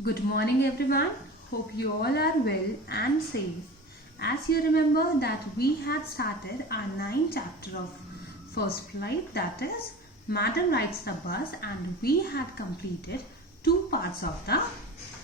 Good morning everyone. Hope you all are well and safe. As you remember that we had started our 9th chapter of first flight, that is Madam Rides the Bus, and we had completed 2 parts of the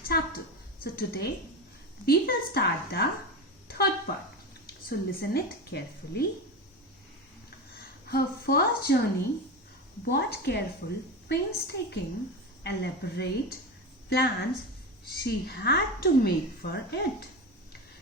chapter. So today we will start the 3rd part. So listen it carefully. Her first journey brought careful, painstaking, elaborate plans she had to make for it.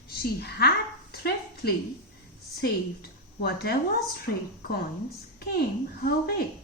She had thriftily saved whatever stray coins came her way,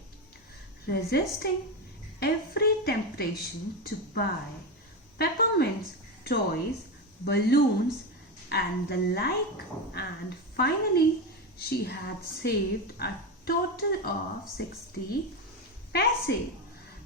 resisting every temptation to buy peppermints, toys, balloons and the like, and finally she had saved a total of 60 paise.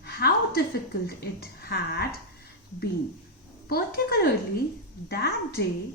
How difficult it had been, particularly that day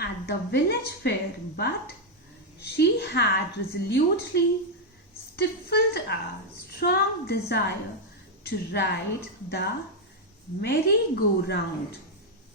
at the village fair, but she had resolutely stifled a strong desire to ride the merry-go-round,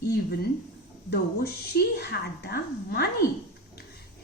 even though she had the money.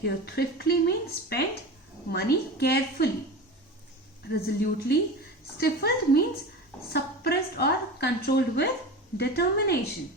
Here thriftily means spent money carefully. Resolutely stifled means suppressed or controlled with determination.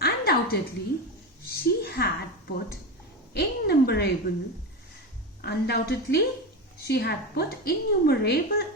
Undoubtedly, she had put innumerable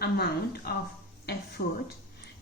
amount of effort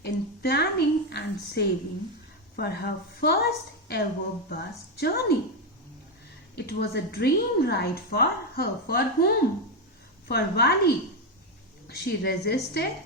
in planning and saving for her first ever bus journey. It was a dream ride for her. For whom? For Vali. She resisted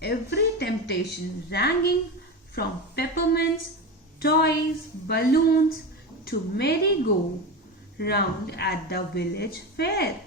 every temptation, ranging from peppermints, toys, balloons to merry-go-round at the village fair.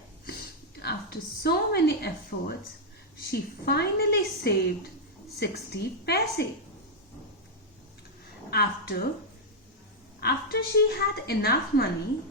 After so many efforts, she finally saved 60 paise. After she had enough money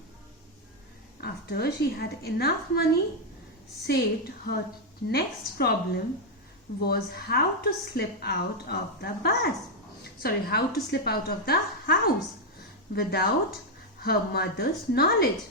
saved, her next problem was how to slip out of the house without her mother's knowledge.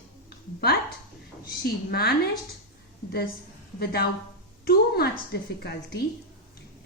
But she managed this without too much difficulty.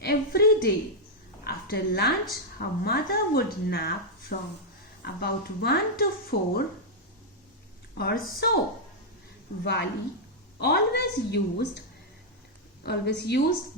Every day after lunch, her mother would nap from about 1 to 4 or so. Vali always used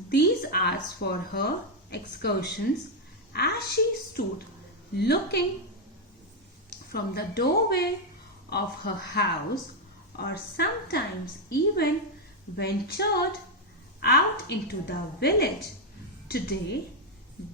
these hours for her excursions as she stood looking from the doorway of her house, or sometimes even ventured out into the village. Today,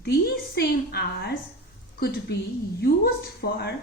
these same hours could be used for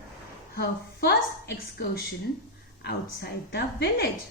her first excursion outside the village.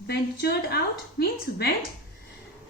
Ventured out means went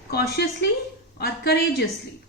cautiously or courageously.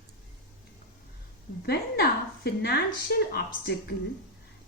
When the financial obstacle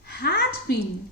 had been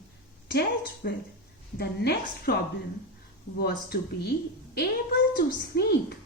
dealt with, the next problem was to be able to sneak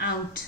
out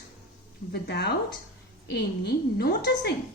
without any noticing.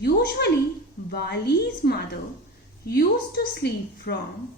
Usually, Vali's mother used to sleep from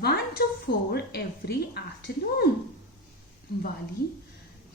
1 to 4 every afternoon. Vali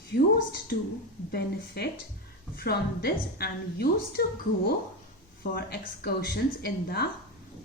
used to benefit from this and used to go for excursions in the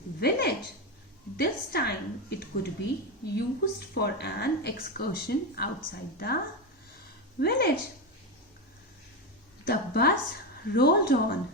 village. This time it could be used for an excursion outside the village. The bus rolled on.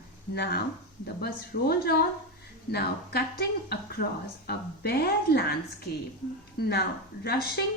Now cutting across a bare landscape, now rushing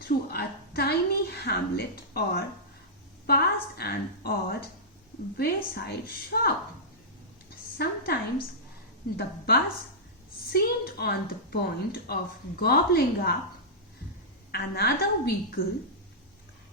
through a tiny hamlet or past an odd wayside shop. Sometimes the bus seemed on the point of gobbling up another vehicle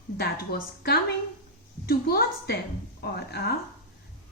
that was coming towards them, or a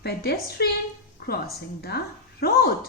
pedestrian crossing the road.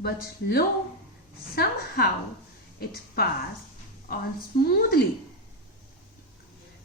But lo, somehow it passed on smoothly,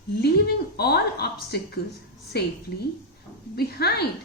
leaving all obstacles safely behind.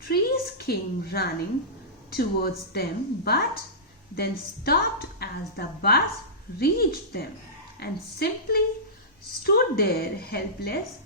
Trees came running towards them but then stopped as the bus reached them and simply stood there helpless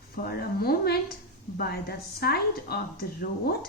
for a moment by the side of the road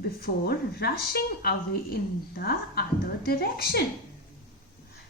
before rushing away in the other direction.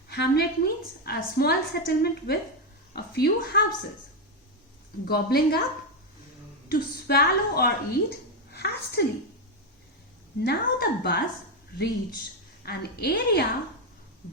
Hamlet means a small settlement with a few houses. Gobbling up to swallow or eat hastily. Now the bus reached an area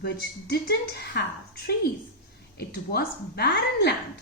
which didn't have trees. It was barren land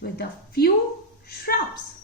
with a few shrubs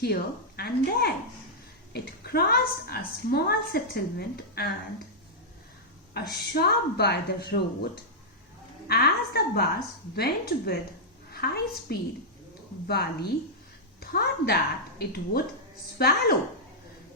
here and there. It crossed a small settlement and a shop by the road. As the bus went with high speed, Wali thought that it would swallow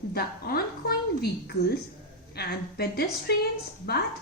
the oncoming vehicles and pedestrians, but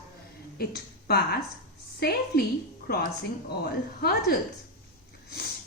it passed safely, crossing all hurdles.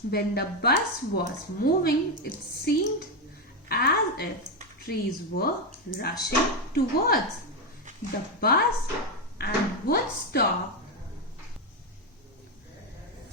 When the bus was moving, it seemed as if trees were rushing towards the bus and would stop.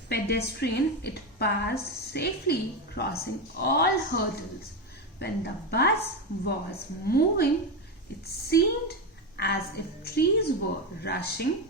Pedestrian, it passed safely, crossing all hurdles. When the bus was moving, it seemed as if trees were rushing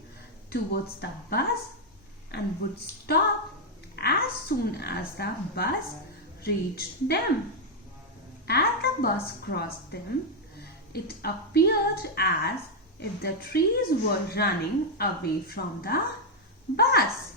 towards the bus and would stop as soon as the bus reached them. As the bus crossed them, it appeared as if the trees were running away from the bus.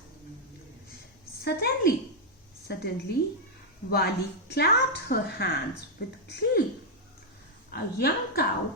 Suddenly, Wali clapped her hands with glee. A young cow,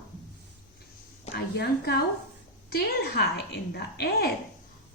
tail high in the air,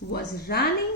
was running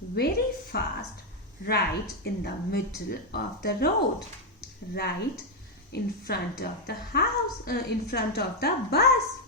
very fast right in the middle of the road, right in front of the house, in front of the bus.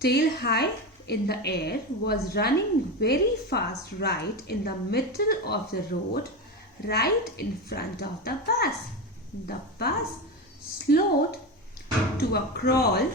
Tail high in the air was running very fast right in the middle of the road, right in front of the bus. The bus slowed to a crawl,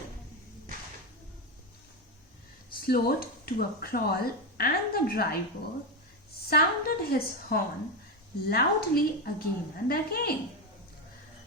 and the driver sounded his horn loudly again and again.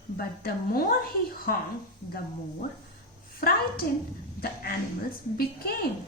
But the more he honked, the more frightened the animals became,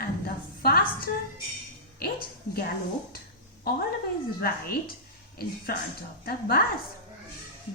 and the faster it galloped, always right in front of the bus.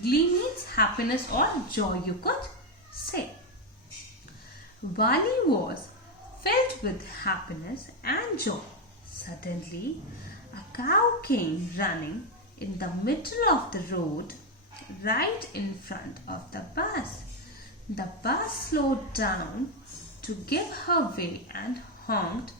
Glee means happiness or joy, you could say. Wali was filled with happiness and joy. Suddenly, a cow came running in the middle of the road, right in front of the bus. The bus slowed down to give her way and honked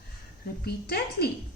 repeatedly.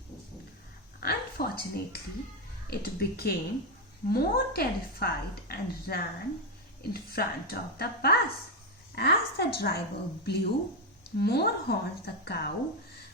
Unfortunately, it became more terrified and ran in front of the bus. As the driver blew more horns, the cow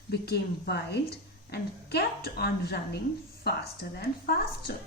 became wild and kept on running faster and faster.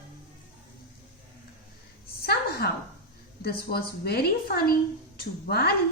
Somehow, this was very funny to Wali.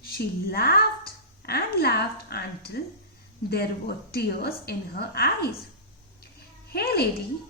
She laughed and laughed until there were tears in her eyes. "Hey lady,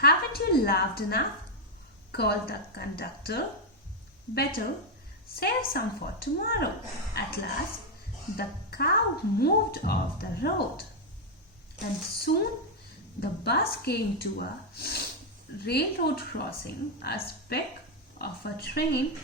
haven't you laughed enough?" called the conductor. "Better save some for tomorrow." At last, the cow moved off the road, and soon the bus came to a railroad crossing. A speck of a train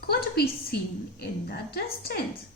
could be seen in the distance,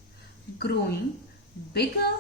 growing bigger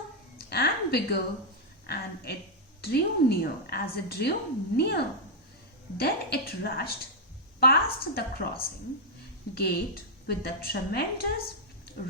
and bigger, and it drew near. As it drew near, then it rushed past the crossing gate with a tremendous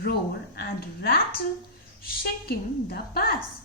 roar and rattle, shaking the bus.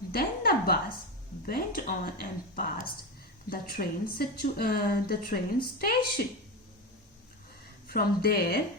Then the bus went on and passed the train station. From there,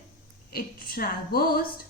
it traversed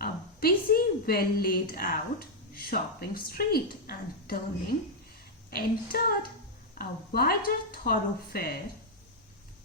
a busy, well laid out shopping street and turning, entered a wider thoroughfare.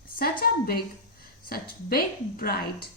Such big, bright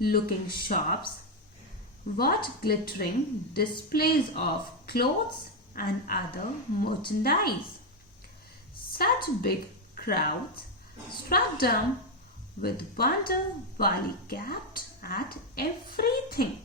looking shops, what glittering displays of clothes and other merchandise. Such big crowds struck dumb with wonder while he gaped at everything.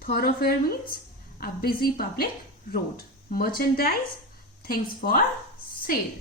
Thoroughfare means a busy public road. Merchandise, things for sale.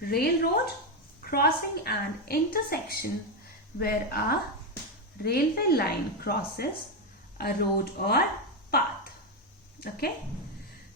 Railroad, crossing an intersection where a railway line crosses a road or path. Okay,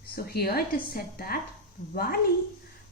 so here it is said that Wali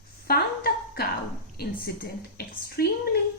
found the cow incident extremely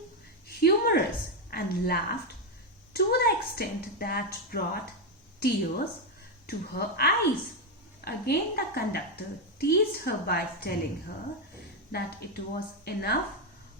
humorous and laughed to the extent that brought tears to her eyes. Again, the conductor teased her by telling her that it was enough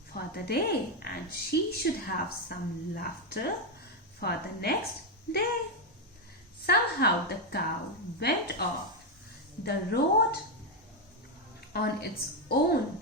for the day and she should have some laughter for the next day. Somehow the cow went off the road on its own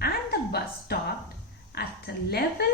and the bus stopped at a level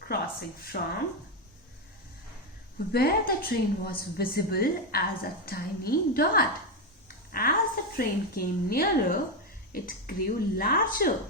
crossing from where the train was visible as a tiny dot. As the train came nearer, it grew larger.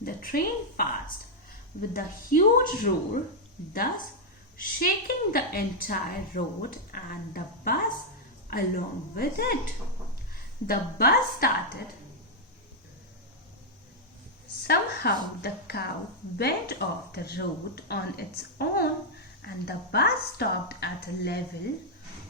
The train passed with a huge roar, thus shaking the entire road and the bus along with it. The bus started. Somehow the cow went off the road on its own and the bus stopped at a level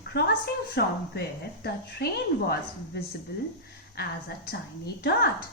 crossing from where the train was visible as a tiny dot.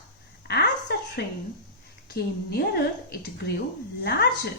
As the train came nearer, it grew larger.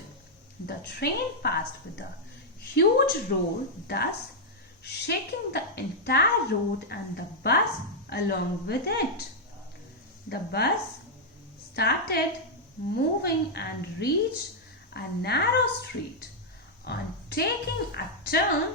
The train passed with a huge roar, thus shaking the entire road and the bus along with it. The bus started moving and reached a narrow street. On taking a turn,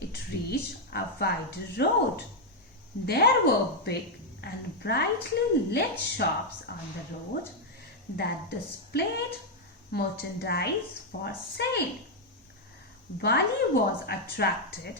it reached a wider road. There were big and brightly lit shops on the road that displayed merchandise for sale. Wali was attracted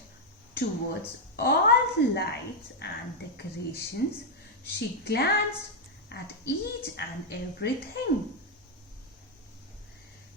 towards all the lights and decorations. She glanced at each and everything.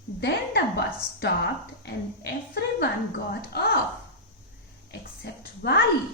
Then the bus stopped and everyone got off except Wali.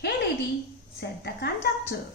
"Hey lady," said the conductor,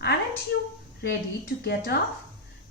"aren't you ready to get off?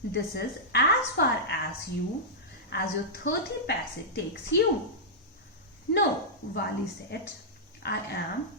This is as far as your 30 paise takes you." "No," Wali said, "I am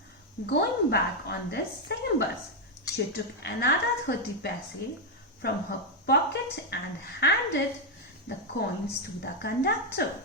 going back on this same bus." She took another 30 paise from her pocket and handed the coins to the conductor.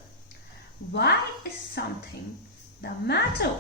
"Why, is something the matter?"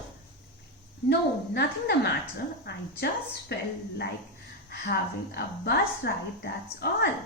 "No, nothing the matter. I just felt like having a bus ride, that's all."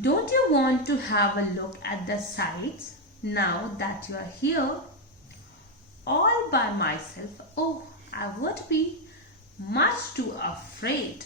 "Don't you want to have a look at the sights now that you are here all by myself?" "Oh, I would be much too afraid."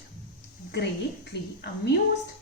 Greatly amused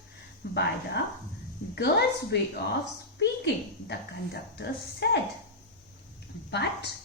by the girl's way of speaking, the conductor said, "But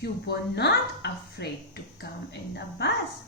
you were not afraid to come in the bus."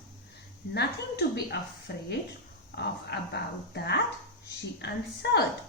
"Nothing to be afraid of about that," she answered.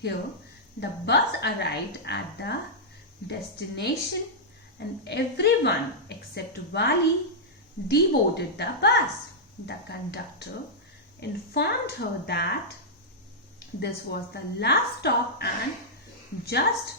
Here the bus arrived at the destination and everyone except Wali deboarded the bus. The conductor informed her that this was the last stop and just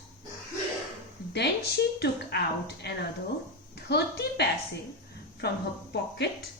then she took out another 30 paise from her pocket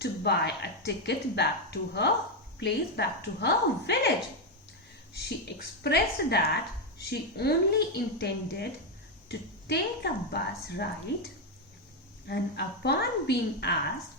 to buy a ticket back to her place, back to her village. She expressed that she only intended to take a bus ride, and upon being asked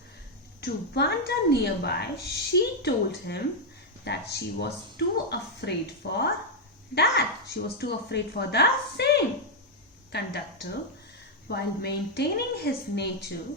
to wander nearby, she told him that she was too afraid for that. She was too afraid for the same. Conductor, while maintaining his nature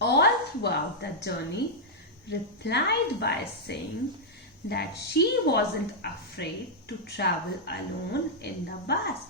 all throughout the journey, replied by saying that she wasn't afraid to travel alone in the bus.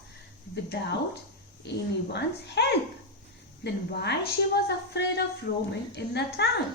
without anyone's help. Then why she was afraid of roaming in the town?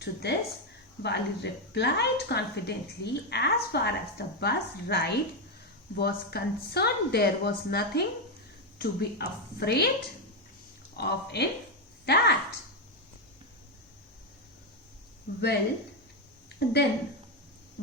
To this, Wali replied confidently, as far as the bus ride was concerned, there was nothing to be afraid of in that. Well, then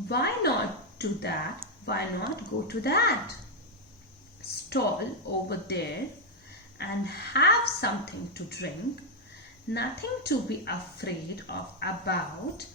why not do that? Why not go to that stall over there and have something to drink? Nothing to be afraid of about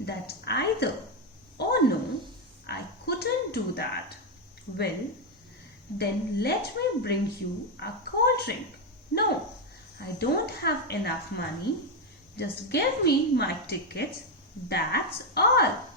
that either. Oh no, I couldn't do that. Well, then let me bring you a cold drink. No, I don't have enough money. Just give me my tickets. That's all.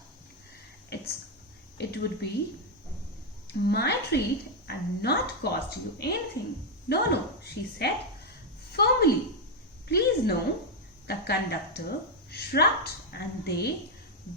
It would be my treat and not cost you anything. No, she said firmly. Please no. The conductor shrugged and they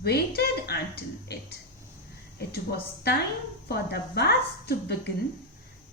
waited until it was time for the bus to begin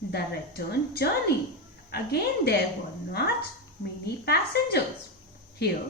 the return journey. Again there were not many passengers. Here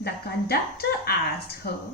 the conductor asked her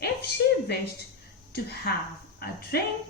if she wished to have a drink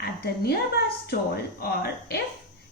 at the nearby stall or if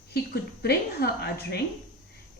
he could bring her a drink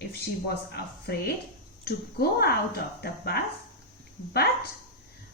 if she was afraid to go out of the bus. But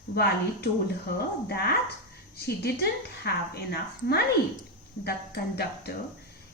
Wali told her that she didn't have enough money. The conductor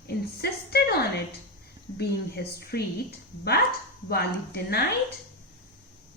insisted on it being his treat, but Wali denied.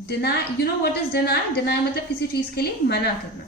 You know what is deny? Deny मतलब किसी चीज के लिए मना करना.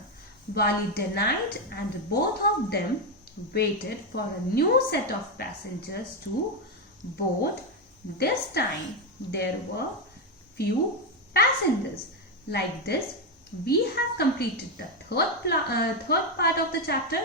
Wali denied and both of them waited for a new set of passengers to board. This time there were few passengers. Like this, we have completed the third part of the chapter,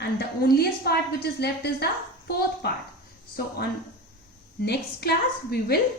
and the onlyest part which is left is the fourth part. So on next class we will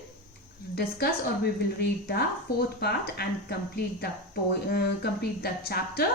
discuss or we will read the fourth part and complete the chapter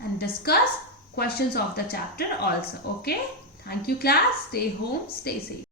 and discuss questions of the chapter also. Okay, thank you class. Stay home, stay safe.